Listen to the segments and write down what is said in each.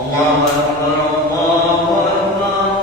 Allahu Akbar, Allahu Akbar,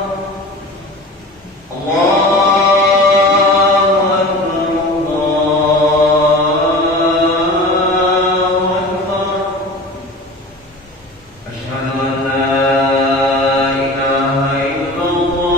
Allahu Akbar, Allahu Akbar. Asyhadu an la ilaha illallah.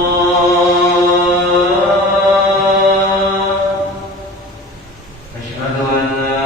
Asyhadu an la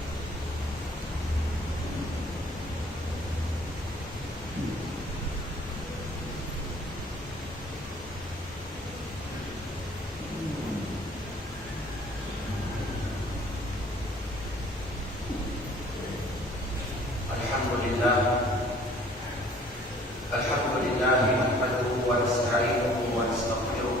Alhamdulillah nahmaduhu wa nasta'inuhu wa nastaghfiruh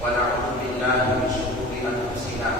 wa na'udzu billahi min shururi anfusina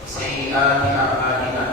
wa sayyiati a'malina.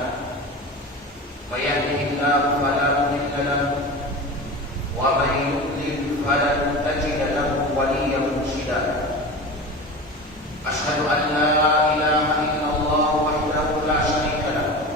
May yahdihillahu fala mudilla lahu wa may yudlil falan tajida lahu waliyyan murshida. Asyhadu an la ilaha illallah wahdahu la syarika lahu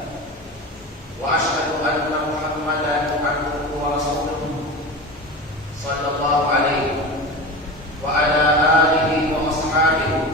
wa asyhadu anna Muhammadan abduhu wa rasuluh sallallahu alaihi wa ala alihi wa ashabihi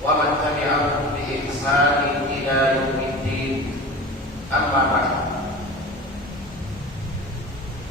wa man tabi'ahum bi ihsanin ila yaumiddin. Amma ba'd.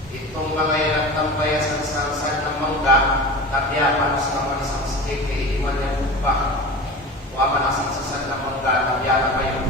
Itong mga nagtambayasan sa ng mangga tapi apan sa mga isang stik kay iman niya pa wa man asang sa ng mangga tapi apan kayo.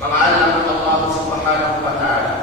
Pemaalam Allah Subhanahu wa Ta'ala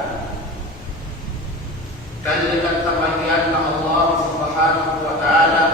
dan dengan kebahagiaan Allah Subhanahu wa Ta'ala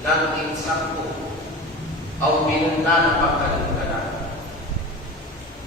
ng insakto o binundan pagkalingkanan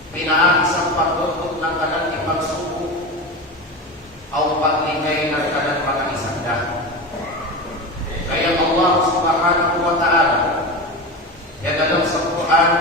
pinaan sa pagtutok ng kanang ipagsuko o pagligay ng kanang mga isanda. Kaya Allah Subhanahu wa Ta'ala yadalang sa Quran,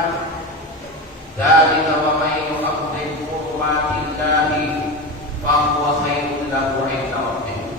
dalika wa may yu'azzim hurmatillahi fa huwa khairun lahu 'inda rabbih.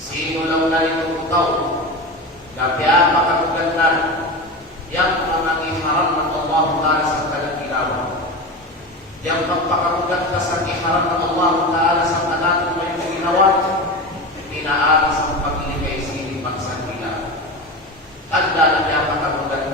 Sino lang nalitutaw na piyapakagugandan yang mga iharam ng Allah Ta'ala sa kanyang ilawan, yang pagpakagugat ka sa iharam ng Allah Ta'ala sa kanyang may ilawan, pinaalis ang pagligay sa ilipag sa ilawan. Tanda na piyapakagugat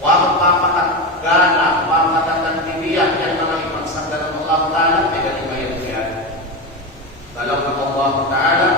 wa magpapakagana, mapatatantibiyan yan mga ipagsagda ng Allah Ta'ala ay galibayan yan. Dalaw ng Allah Ta'ala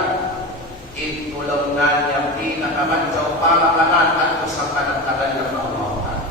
itulong na niyang pinakamadyaw pamakanan at usapan ng tagal ng Allah Ta'ala.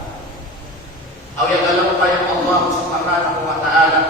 Awag alam kayong Allah Subhanahu wa Ta'ala,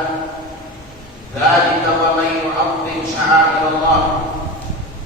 dalika wa may yu'azzim sha'air Allah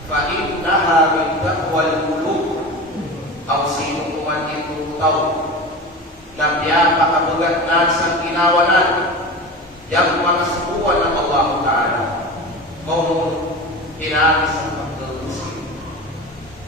fa innaha min taqwal qulub. Aw sino man itutaw na piyapakabugat na sa ginawanan yang mga subuan ng Allah Ta'ala kung pinaalis ang pagtutusin.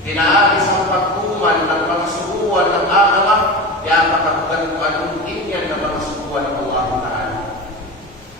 Pinaalis ang pagkuman ng mga subuan ng agama, kaya makapagkanuan inyan ng mga subuan ng Allah Ta'ala.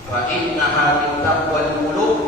Fa innaha min taqwal qulub,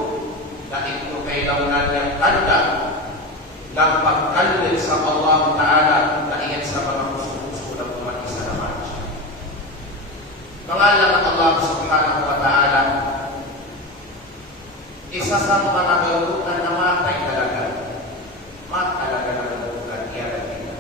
na ito kailangan niyang tanda ng pagkalil sa Allah Ta'ala na iyan sa mga puso-puso ng umat-isa naman siya. Pangalan ng Allah Subhanahu wa Ta'ala, isa sa mga galutan na matay talaga. Matalaga na galutan, iyan ang ina.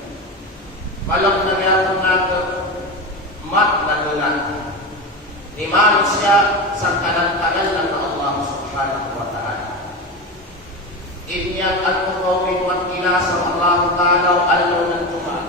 Malang nangyatong natin, mat na lunan. Nimalo siya sa tagal-tagal ng Allah Subhanahu wa Ta'ala. Inyang at tumawin magkila sa Allah Ta'ala o alaw ng tumal.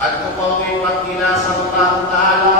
At tumawin magkila sa Allah Ta'ala,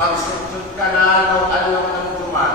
magsujud ka na o alaw ng tumal.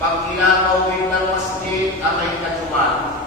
Magkilakawin ng masjid, amay ka tumal.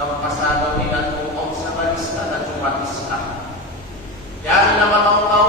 Nagpasagaw nila tumaw sa balista na tumatis ka. Yan na matawtaw,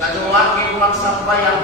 na dumaking magsambayan,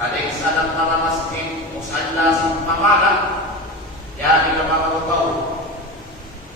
kaligsa ng mga masjid, kung saan lasang pamala, yan na matawtaw.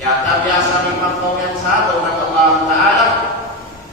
Yata biya sa aming magkawin sa ataw ng Allah Ta'ala,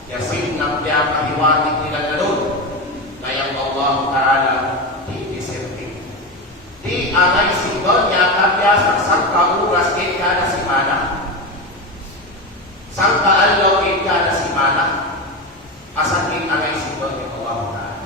yasin na biya kahiwatig nila na doon, na yung Allah Ta'ala, di agay singgol niya kapya sa sangka oras kada simana. Sangka alaw kada simana. Asakin agay singgol niya kawawa.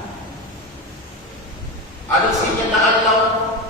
Ano sinya na alaw?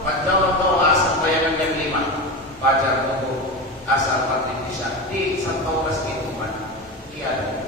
Padawang daw asang bayan ng lima. Pajar mo asang pagtindi siya. Di sangka oras man. Iyan.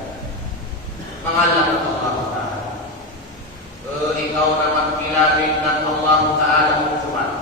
Pangalan ng Allah Ta'ala. Ikaw na magkilarin ng Allah Ta'ala ng Jumat.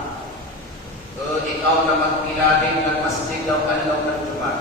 Ikaw na magkilarin ng masjid ng alaw ng Jumat.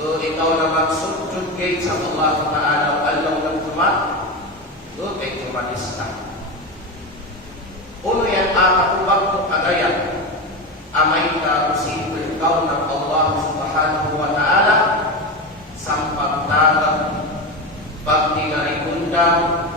Ikaw na magsujud kay sa Allah Ta'ala ng alaw ng Jumat. Kay Jumatista. Uno yan akakubag mo kagayan. Amay ka usipin ikaw ng Allah Subhanahu wa Ta'ala. Sampagtagag, pagtinarikundang,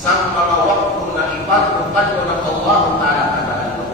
sa mga waktu na ipagputan mo ng Allah Ta'ala kadalo.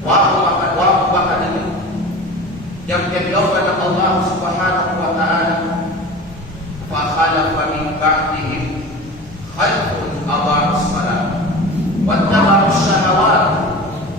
Wako baka nila. Yang kailangan ng Allah Subhanahu wa Ta'ala, فَخَلَفَ مِنْ بَعْدِهِمْ خَلْفٌ أَضَاعُوا الصَّلَاةَ وَاتَّبَعُوا الشَّهَوَاتِ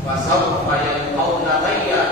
فَسَوْفَ يَلْقَوْنَ غَيًّا.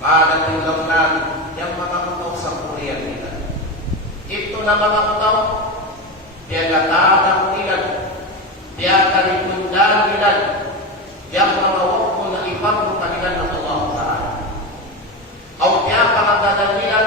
Malaking lamnan yang mga kataw sa kuriyan nila. Ito na mga kataw, dia katakan tidak, dia kalipundan tidak, yang memawakmu na ipagmu kanilan ng Allah Ta'ala. O dia pangagadalan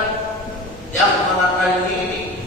yang mga kalini,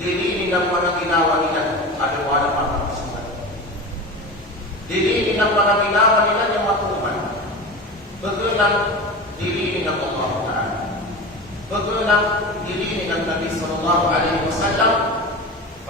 dilini ng mga ginawa nila, adiwala mga kasulat. Dilini ng mga ginawa nila yung matuman. Bagulang dilini ng Allah Ta'ala. Bagulang dilini ng Nabi Sallallahu Alaihi Wasallam.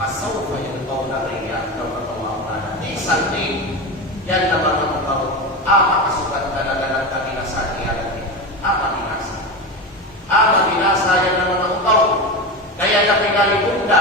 Pasawfa yalqawna ghayyan kama tawaqana. Di santin yan na mga mga ama kasukat talaga ng kabinasa iyan. Ama binasa. Ama binasa yan na mga utaw. Kaya na pinalibunda,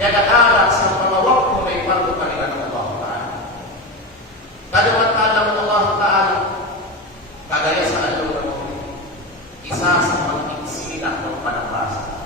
yan nag-arak sa mga wakto na ipardo kanila ng Allah Ta'ala. Kadamat alam ng Allah Ta'ala, kagaya sa along ng isa sa mga insina ng panabasa.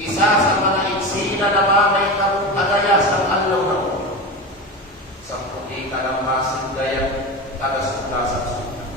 Isa sa mga insina na mamay na kagaya sa alaw ng sa puti ka ng masin gayang taga-sunda sa sunda.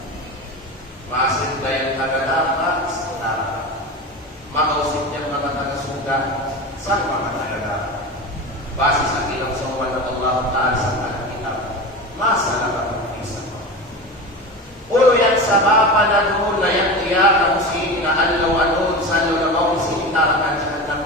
Masin gayang taga-daka sa daka. Makausin niyang mga taga-sunda sa mga taga-daka. Base sa ilang sawan ng Allah Ta'ala sa kalang kitab, masa na kapag-isa mo. Ulo yan sa bapa na doon na yung tiyak ang sin na alaw anon sa alaw na mawang sinitarakan siya ng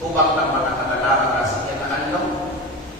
tubak ng mga taga-daka kasi niya na alaw.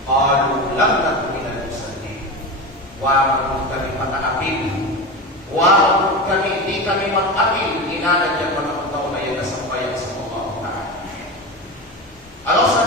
Qalu lam naku minal musallin. Wag kami pag-aapil. Wag kami, hindi kami mag-apil. Inanad yung mga utaw na yan na sampayan sa Allah Ta'ala. Alaw sa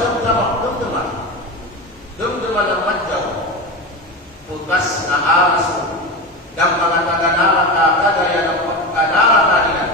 dumduman ng madyaw, putas na araso ng mga taga-naraka kagaya ng pagka-naraka nila,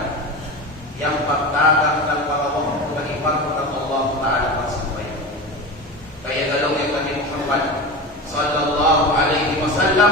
yung pagdagang ng mga wakto na ibago ng Allah Ta'ala pagsampayan. Kaya dalawang yung kami Muhammad sallallahu alaihi wasallam,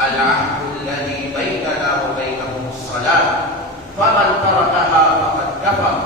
al-ahdu alladhi baynana wa baynahum faman tarakaha faqad kafar.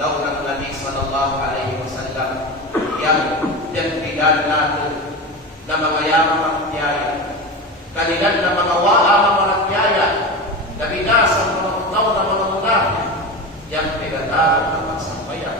Laula Nabi sallallahu alaihi wasallam yang diberikan natin na mga yamang magtiyaya, kanilan na mga waa mga magtiyaya, na binasa mga utaw na mga munafik, yang pinatawag ng magsambayan.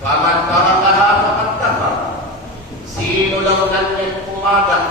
Faman tarakaha faqad kafar. Sino lang natin pumagat,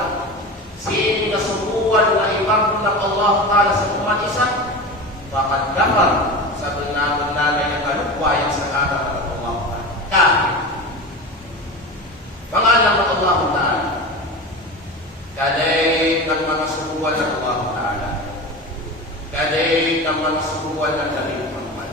sino na subukan na ibang ng Allah Ta'ala sa umat isa, faqad kafar. Sabi namin namin ang kalukwayan sa araw ng Allah Ta'ala. Kahit pangalan ng Allah Ta'ala, kaday ng mga subukan ng Allah Ta'ala, kaday ng mga subukan ng Nabi Muhammad,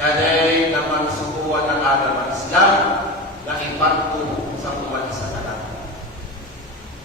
kaday ng mga subukan ng agama Islam na iparto sa umat sa kanan.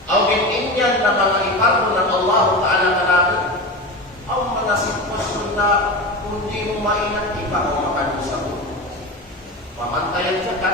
Ang itinyan na mga iparto ng Allah Ta'ala kanatin, ang mga sitwasyon na kundi mo mainat iba o makalusa mo. Pamantayan siya ka,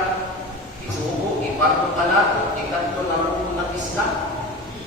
isubo, iparto ka natin, ikanto na rin ng Islam.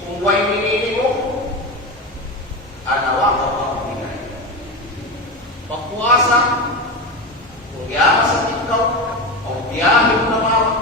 Kung huwag minili mo, anawa ka ang binay. Pagpuasa, kung yaman sa ikaw, o biyahe mo na mawag,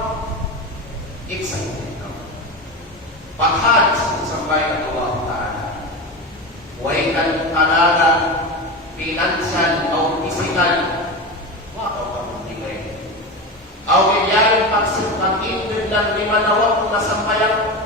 iksan mo ikaw. Paghad sa sambay ng Allah Ta'ala, huwag kang talaga, pinansyal o physical, wakaw ka magbigay. Aw kaya pagsit ang indod ng limanawak na sampayan,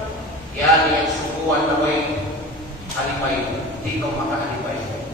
yan yung subuan na may halipay, di ikaw makahalipay.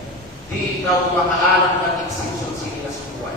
Di ikaw makaalam ng exception sa inasubuan.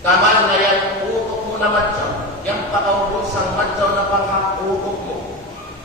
Taman na yan, utok mo na madyaw, yan pakaubos ang madyaw na panghakutok mo.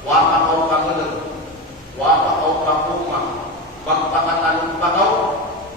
Wapakaw pangulag, wapakaw pakumang, magpakatanong pakaw,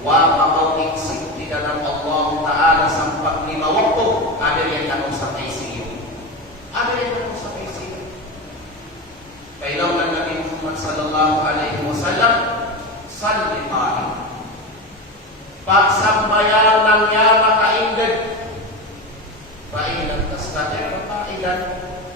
wapakaw iksik, di na ng Allah Ta'ala sa paglimawag ko, amin yan ako sa kaisiyo. Amin yan ako sa kaisiyo. Kailaw ng Nabi Muhammad sallallahu alaihi wasallam, salli tayo. Pagsambayan ng yama kaindad, painan tastatir, painan,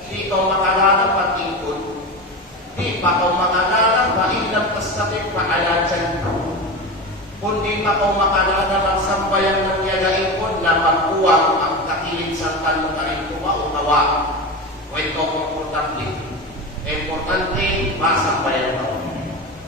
di kau makalala pag-ikot, di pa kau makalala, painan tastatir, paalajan ko. Kundi pa kau makalala ng sambayan ng yagaikot na magkuwang ang kakilid sa tanong kain ko maunawa. O ito importante. Importante, masambayan ko.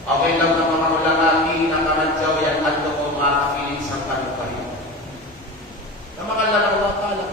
Okay lang na mga ulamati na kamadyaw yan at ko makakilid sa tanong kain. Na mga lalawa kala,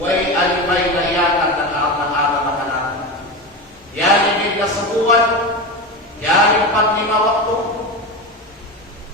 way alibay na iyakan ng araw makanatan. Yan ibig na subuan, yan yung paglimawak ko.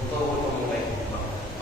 Puto-puto mo kayo.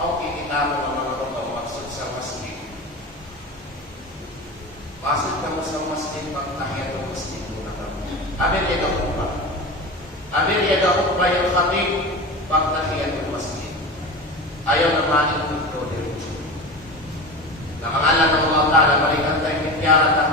Ang kikita mo ng mga rong maksud sa masjid. Pasok ka mo sa masjid, pagtahiyat ng masjid mo na kami. Amin yada hukba. Amin yada hukba yung khatib, pagtahiyat ng masjid. Ayaw na manin ng ito diretso. Nakangalan ng Allah Ta'ala, balikan tayo kitiyara na.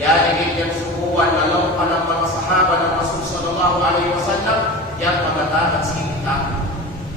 Yan higit yung subuan na lang pa ng mga sahaba ng Rasul sallallahu alaihi wasallam, yan pagkatahan sa kita.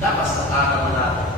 Dapat sa agama natin.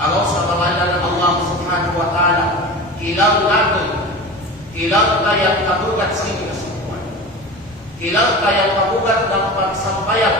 Agaw sa pangalan ng Allah subhanahu wa ta'ala, kilaw natin, kilaw kayang kabugat sa inyong subuan. Kilaw kayang kabugat ng pagsampayan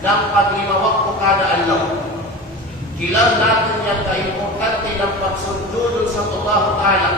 ng paglimawak ko kada alaw. Kilaw natin yan ka-importante ng pagsundulol sa Allah Ta'ala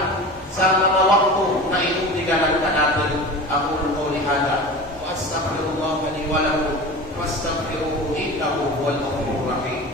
sa mga wakto na inubiganan ka natin. Ako ko ni hada. Wa astaghfirullah li wa lakum wastaghfiruhu innahu huwal ghafurur rahim.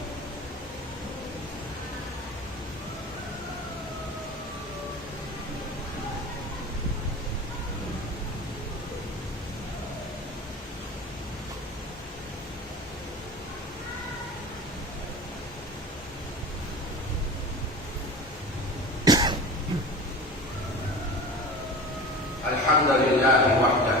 Alhamdulillah wahdah.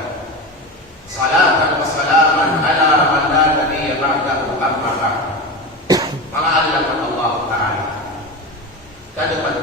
Salatan wa salaman ala man la nabiyya ba'dahu amma ba'd. Mga alam ng Allah Ta'ala. Kaduman,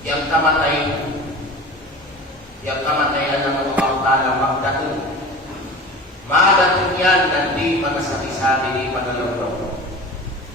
yang kamatayan ng Allah Ta'ala magdatun. Madatun yan dan di magasabi-sabi, di magalawlaw.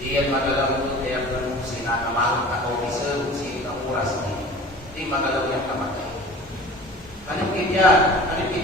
Di yan magalawlaw, kaya ganun sinakamahan ako, isang sinakamuras niya. Di magalaw yang kamatay. Alipid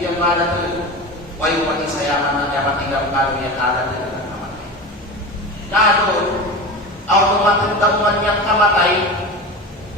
yan madatun. Way pati sayaman na matigang kalo yan alam nila ng kamatay. Nado, automatic damuan niyang kamatay,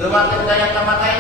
dumating na niyang kamatay,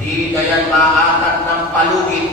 di na yan maakat ng palugit.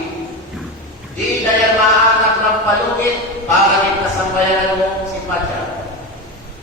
Di na yan maakat ng palugit para rin kasambayan mo si Padya,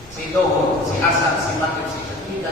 si Doho, si Asad, si Matip, si Shakita,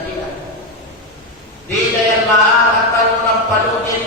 di na yan maakat ng palugit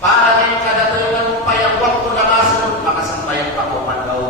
para rin kadatulan mo pa yung wakto na masunod, makasambayan pa ko man daw.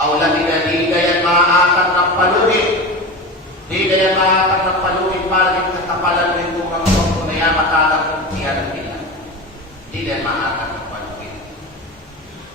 Aula di na yan maakat ng palugit. Di na yan maakat ng palugit para rin katapalan rin kung ang wakto na yan matalang kung tiyan nila. Di na yan maakat ng palugit.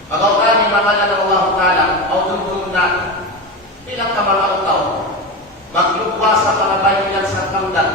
Pag-aukani mamala ng Allah Ta'ala, o dun na bilang kamalautaw, maglugwa sa kalabay nilang sa kangdag,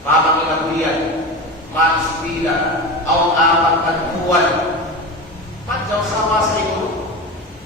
mamanginabuyan, maispila, o apat tagpuan. Padyaw sa wasay mo,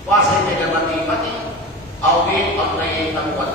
wasay megamati-pati, o bin at nayay tagpuan.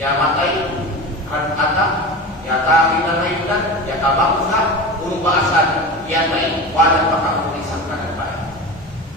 Yamatay, kan-atak, yataki na ngayon, yatabangsa, umubaasan, yatay, walang pakahuli sa kanabay.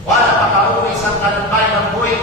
Wala pakahuli sa kanabay ng buhay.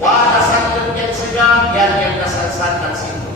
Wala sandan yan siya, yan yung nasansan ng sinto.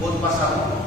Kung pasang,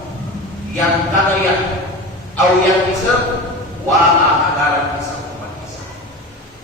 yang kagaya, aw yang isang, waa agaran isang umat-isa.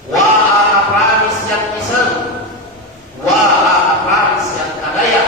Waa apramis yang isang, waa apramis yang kagaya.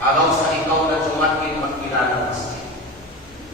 Agaw sa ikaw na jumatkin magkilala maskin.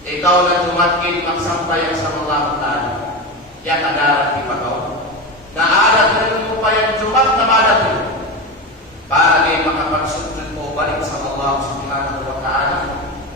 Ikaw na jumatkin magsambayan sa mga matalo. Yan agaran di pagaw. Naalat rin mo pa yung jumat na malatin. Para kayo makapagsundod mo balik sa Allah subhanahu wa ta'ala,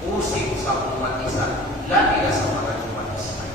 usik sa umat isa, lagi na sa mga umat isa.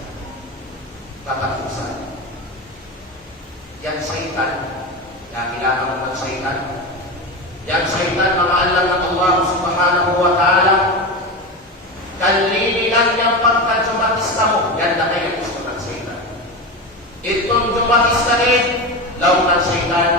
Tatapusan. Yan syaitan, nakilangan mo ng syaitan. Yan syaitan, mga alam ng Allah subhanahu wa ta'ala, kanlililan niyang pagka-jumatista mo, yan na kayo gusto ng syaitan. Itong jumatista rin, law ng syaitan,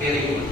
very good.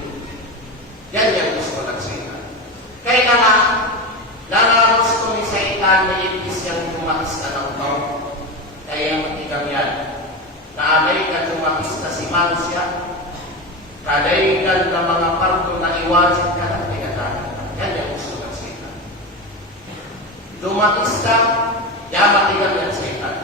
Yan yung gusto ng syaitan. Kaya nga, gusto ni syaitan na ibis yung tumakista ng tao. Kaya matikam yan. Naamay ka tumakista si Mansya, kadaigan na mga parto na iwasin ka ng tinatanan. Yan yung gusto ng syaitan. Tumakista, matikam yan syaitan.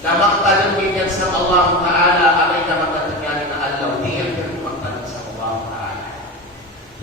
Na magtalangin yan sa Allah Ta'ala, amay na magtatagyan na Allah, di yan yung magtalangin sa Allah Ta'ala.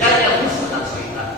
Yan yung gusto ng syaitan.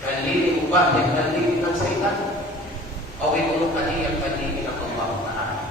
Kanlili mo ba? Yan kanlili ng syaitan? O ito kaniyang kanlili ng Allah Ta'ala.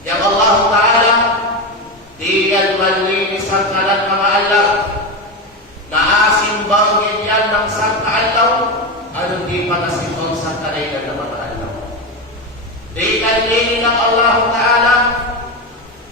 Yang Allah Ta'ala, di yan manlinis ang kalat mga Allah. Naasimbangin yan ng sang kaalaw, anong di pa nasimon sa kanaylan ng mga alaw. Di kanlili ng Allah Ta'ala,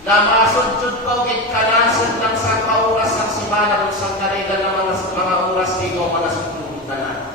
na masudsud ko kanasan ng sang kauras ng simana kung sang kanaylan ng mga oras di ko mga sutulutan.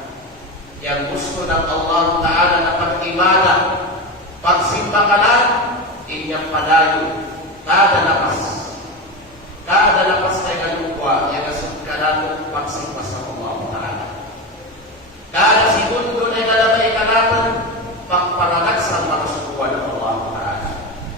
Yang gusto ng Allah Ta'ala na pag-ibada, pagsimba ka lang, inyang padayo, kada lapas ay kalukwa, yan asod ka natin pagsimba sa Allah Ta'ala. Kada segundo na ilalabay ka natin, pagparangat sa mga sukuan ng Allah Ta'ala.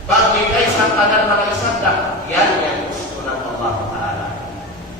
Pagbigay sa kanan mga isanda, yan gusto ng Allah Ta'ala.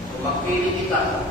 Kung magpili kita,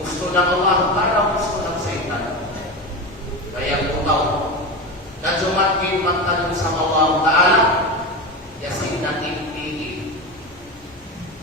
gusto ng Allah Ta'ala, gusto ng syaitan. Kaya tutaw, na jumatkin magtanong sa Allah Ta'ala, yasin natin pili.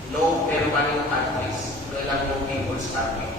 No permanent address, walang no people's address.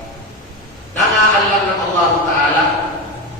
Nangaalam ng Allah Ta'ala,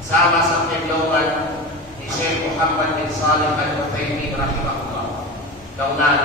sama sa paglawan ni Sheikh Muhammad bin Salih al-Uthaymin rahimahullah. Daunan,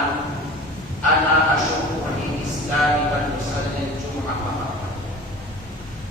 ana asyuku ni Islami dan musallin Jum'ah Muhammad.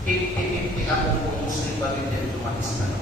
50-50 ako kung Muslim bagay din Jum'ah Islam.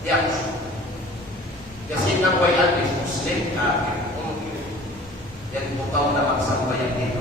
Di ako syuku. Kasi nang way address, Muslim, kafir, umkir. Yan butaw na magsambayan dito.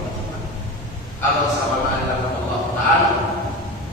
Agaw sa mga alam ng Allah Ta'ala,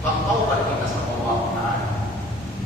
magtaubat kita sa Allah Ta'ala.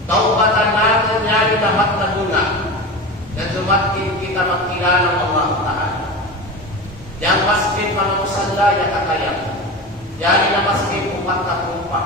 Taubatan natin yan lahat na muna na dumating kita magkilala ng Allah Ta'ala. Yang masjid mga musalla, yan kakayang. Yan na masjid upat na kumpa.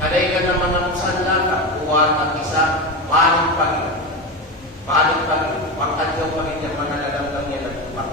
Kadaigan naman ng musalla ka, buwan at isa, maling pagin. Maling pagin. Pagkadyaw pa rin yung mga nalalang niya ng upat.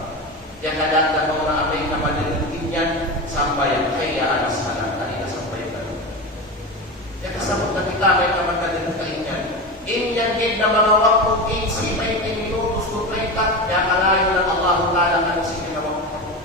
tingid na mga wakong 15, 20 minutos to 30, kaya kalayo ng Allah Ta'ala ano si pinawakong.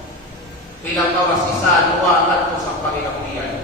Bilang kawas isa, dua, ato sa Panginoon,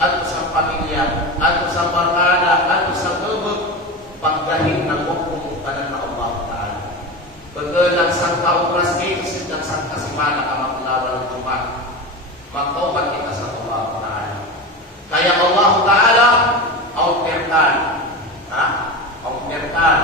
ato sa pamilya, ato sa barkada, ato sa gubog, pagdahin ng wakong kanan na Allah Ta'ala. Pagdalang sang kaubras dito, silang sang kasimana ka maglawan ng Jumat. Magtaubat kita sa Allah Ta'ala. Kaya Allah Ta'ala, outpertan, outpertan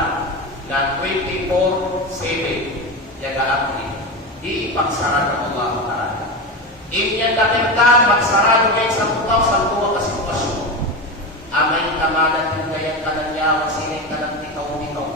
na 24/7 yaga-apli. Di ipagsara ng Allah Ta'ala. Inyan nakita, magsarado kayo sa tutaw sa tuwa ka sitwasyon. Amay kamanan din kayan kananyawa, sinay kanang tikaw-tikaw.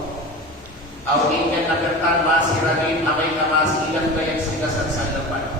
Aw inyan nakita, masiranin, amay kamasilang kayan sigasan sa laban.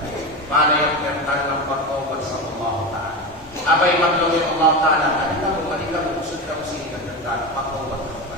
Manayang kertan ng pagkawad sa Allah Ta'ala. Abay maglungin Allah Ta'ala, halika mo, usod ka mo sinigang kertan, pagkawad ka pa.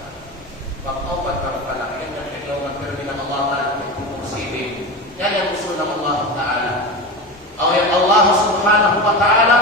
Pagkawad ka pa lang, yan yung kailangan permi ng Allah Ta'ala, may pumusibin. Yan yung usul ng Allah Ta'ala. Aw yung Allah Subhanahu wa Ta'ala,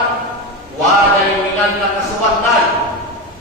wala yung minan na kasuwatan,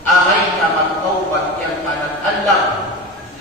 amay ka magkawad yan kanan alam,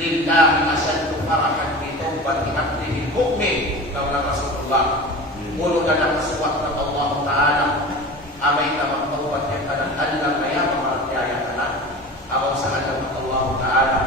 lillahi asyadu farahan bitawbati abdihil mu'min, kaulang Rasulullah. Mulo na nakasuwat ng Allah Ta'ala, amay ka magkawad yan kanan alam, kaya mamaratyaya ka na, abaw sa alam ng Allah Ta'ala,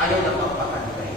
ayaw na magpakaligay.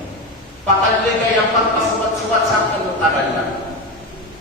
Pakaligay ang pagpasuwat-suwat sa kanutagal na.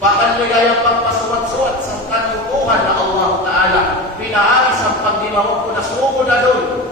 Pakaligay ang pagpasuwat-suwat sa kanukuhan na Allah Ta'ala. Pinaayos ang pagdimawag ko na sumo na doon.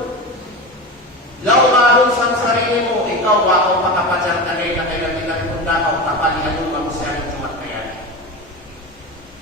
Law nga doon sa sarili mo, ikaw ako makapadyang kanay na kayo pinagpunta ka, tapalihan yung magusyan ng Jumat kaya.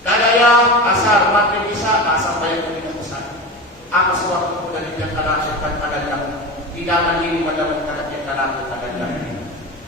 Kagaya, asar, matin isa, asang bayan ko pinakusan. Ako suwak ko na nityan kalasyon kan tagal lang. Tidak mandiri madamang kanatyan kalasyon tagal lang.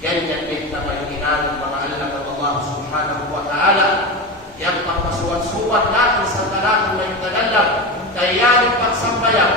Yan din na kayo inanong mga alam ng Allah Subhanahu wa Ta'ala. Yang pagpasuwat-suwat natin sa kalasyon na yung tagal lang. Kaya yung pagsambayan,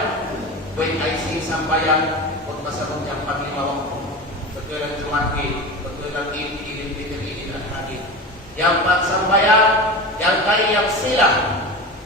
when I say sambayan, kung masarong niyang paglimawang ko, pagkalang Jumati, pagkalang ilin at hagin. Yang pagsambayan, yang kayang sila,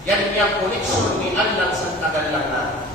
yan yung koneksyon ni Allah sa tagal lang na.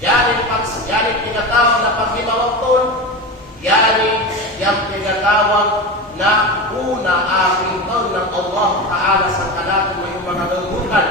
Yan yung tinatawag na paglimawang ko, yan yung tinatawag na una aking taon ng Allah Ta'ala sa kalatong may mga gagutan.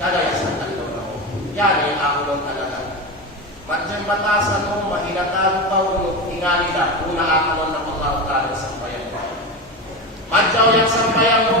Kagaya sa tatlo na ko. Yan yung ako ng talaga. Madyan batasan mo, mahilatan taon, tingali na, una ako ng Allah Ta'ala sa bayan mo. Madyaw yung sampayan mo,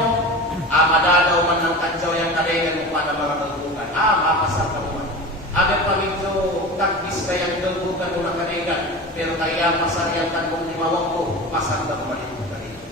madadaw man ng kadyaw yung kalingan mo pa ng mga gagutan. Makasar ka naman. Agar pa medyo tagpis ka yung gagutan mo ng kalingan, pero kaya masaryan ka mong limawag ko, masarda mo malit mo kalingan.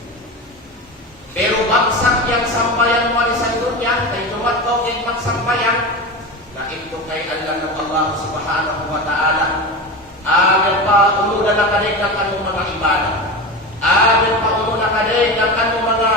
Pero bagsak yung sampayan mo sa dunya, kay dumat ko yung pagsampayan, na ito kay Allah ng Allah Subhanahu wa Ta'ala. Agar pa ulo na nakalignan ka ng mga ibadah. Agar pa ulo na nakalignan ka ng mga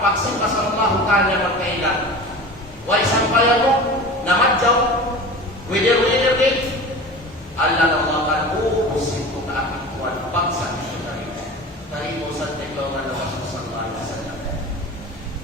pagsimba sa Allah Ta'ala magkailan. Way sampayan mo, namadyaw, winner din. Allah ng Allah kan uubusin ko na aking kuwan, bagsak ito na rin. Narimusan teklongan na Rasul sallallahu alaihi wasallam.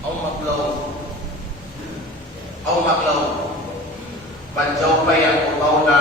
Aw maglaw. Madyaw pa yan utaw na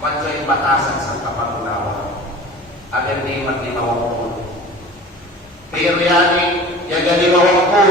madyaw yung batasan sa kapangunawa. Agar di maglimawang po. Pero yung galimawang po,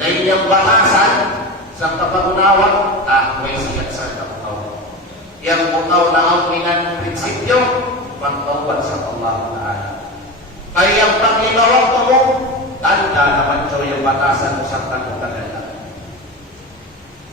lain yung batasan sa kapangunawa, may sigat sa kaputaw. Yang utaw na ang prinsipyo, magtawad sa Allah Ta'ala. Kaya yung paglimawang po mo, tanda na madyaw yung batasan mo sa kapangunawa.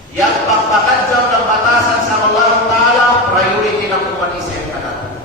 Yang pagpakadyaw ng batasan sa Allah Ta'ala, priority ng kumanisip ka natin.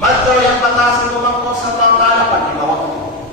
Madyaw yung batasan mo mga sa Allah Ta'ala, paglimawang mo.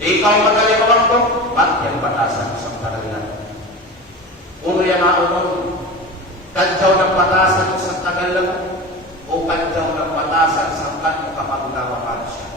Ikaw magalimawang mo, ba't yung batasan mo sa Ta'ala? Uno yung maunong, kadyaw ng batasan mo sa Tagalang, o kadyaw ng batasan sa kanmo kapag unawa siya.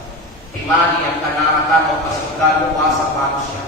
Imani ang kanaraka o kasugano mo sa siya.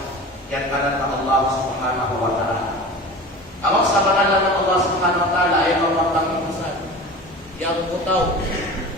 Yan kanan ng Allah Subhanahu wa Ta'ala. Ang sa pangalan ng Allah Subhanahu wa Ta'ala ay mapagpakimusan. Yang utaw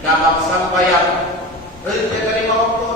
na magsambayan. Rin ka limawang po.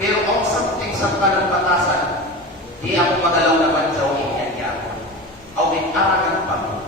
Pero ang samting sa kanang batasan, di ako magalaw na madyaw yan niya. Aw may aragan pa mo.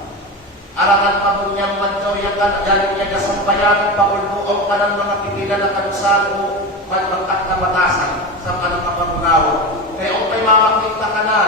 arangan pamunyang magkawiyakan galing niya kasampayan pagulbuong ka ng mga pipilan na kanusan mo magmagkat na batasan sa kanang kapamunaw. Kaya o pa'y mamakita ka na,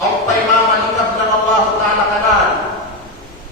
o pa'y mamalikab ng Allah Ta'ala ka na.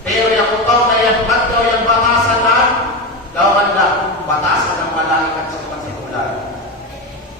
Pero yung utaw na yan, magkaw yung batasan na, lawan na, batasan ng malaikat sa pasimulan.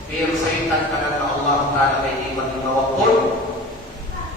Pero sa itan ka na Allah Ta'ala kay di magingawakon,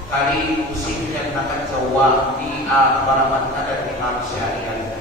kali usip yan nakadsawa di baraman kadar Imam Syafi'i.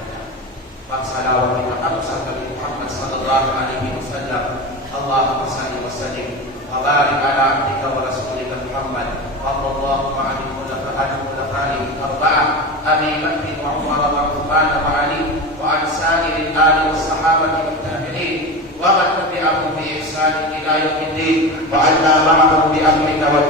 Pagsalawat kita kamu sa Nabi Muhammad sallallahu alaihi wasallam. Allahumma salli wa sallim wa barik ala abdika wa rasulika Muhammad sallallahu alaihi wasallam. Arba'ah Abi Bakr wa Umar wa Uthman wa Ali wa an sa'iril ali was sahabati wat tabi'in wa man tabi'ahum bi ihsan ila yaumiddin wa anna ma'ahum bi amrika wa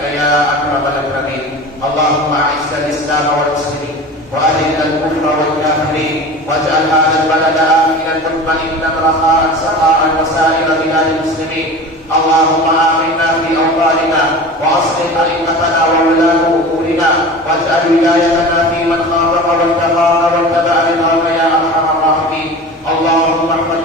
يا أكرم الأكرمين. اللهم أعز الإسلام والمسلمين وأذل الكفر والكافرين واجعل هذا البلد آمنا مطمئنا رخاء سخاء وسائر بلاد المسلمين. اللهم آمنا في أوطاننا وأصلح أئمتنا وولاة أمورنا واجعل ولايتنا في من خافك واتقاك واتبع رضاك يا أرحم الراحمين. اللهم احفظ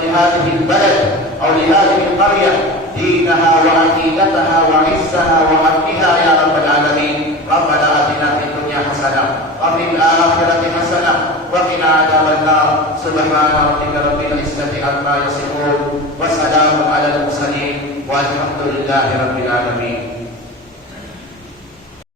لهذه البلد أو لهذه القرية دينها وعقيدتها وعزها وأمنها يا رب العالمين. ربنا آتنا في الدنيا حسنة وفي الآخرة حسنة وقنا عذاب النار. سبحان ربك رب العزة عما يصفون وسلام على المرسلين والحمد لله رب العالمين.